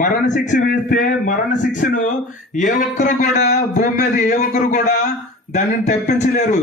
మరణ శిక్ష వేస్తే మరణ శిక్షను ఏ ఒక్కరు కూడా భూమి మీద ఏ ఒక్కరు కూడా దానిని తెప్పించలేరు.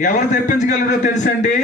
ఎవరు తెప్పించగలరో తెలుసండి?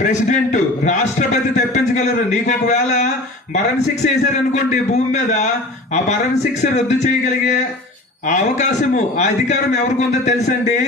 ప్రెసిడెంట్, రాష్ట్రపతి తెప్పించగలరు. నీకు ఒకవేళ మరణ శిక్ష వేశారనుకోండి భూమి మీద, ఆ మరణ శిక్ష రద్దు చేయగలిగే ఆ అవకాశము, ఆ అధికారం ఎవరికి ఉందో తెలుసండి?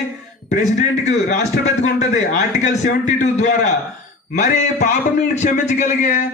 ప్రెసిడెంట్కి, రాష్ట్రపతికి ఉంటుంది ఆర్టికల్ 72 ద్వారా. మరి పాపములను క్షమించగలిగే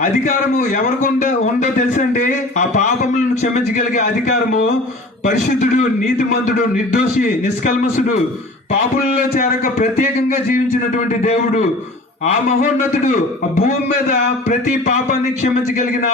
అధికారము ఎవరికి ఉందో తెలుసండి? ఆ పాపములను క్షమించగలిగే అధికారము పరిశుద్ధుడు, నీతిమంతుడు, నిర్దోషి, నిష్కల్మసుడు, పాపులలో చేరక ప్రత్యేకంగా జీవించినటువంటి దేవుడు, ఆ మహోన్నతుడు ఆ భూమి మీద ప్రతి పాపాన్ని క్షమించగలిగిన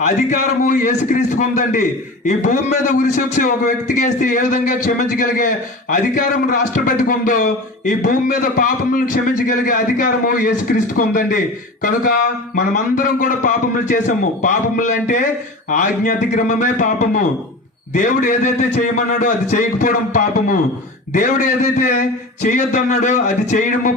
అధికారము యేసుక్రీస్తుకు ఉందండి. ఈ భూమి మీద ఉరిశిక్ష ఒక వ్యక్తికి వేస్తే ఏ విధంగా క్షమించగలిగే అధికారం రాష్ట్రపతికి ఉందో, ఈ భూమి మీద పాపములను క్షమించగలిగే అధికారము యేసుక్రీస్తుకు ఉందండి. కనుక మనమందరం కూడా పాపములు చేసాము. పాపములు అంటే ఆజ్ఞాతిక్రమమే పాపము. దేవుడు ఏదైతే చేయమన్నాడో అది చేయకపోవడం పాపము. దేవుడు ఏదైతే చేయొద్దన్నాడో అది చేయడము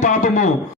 పాపము.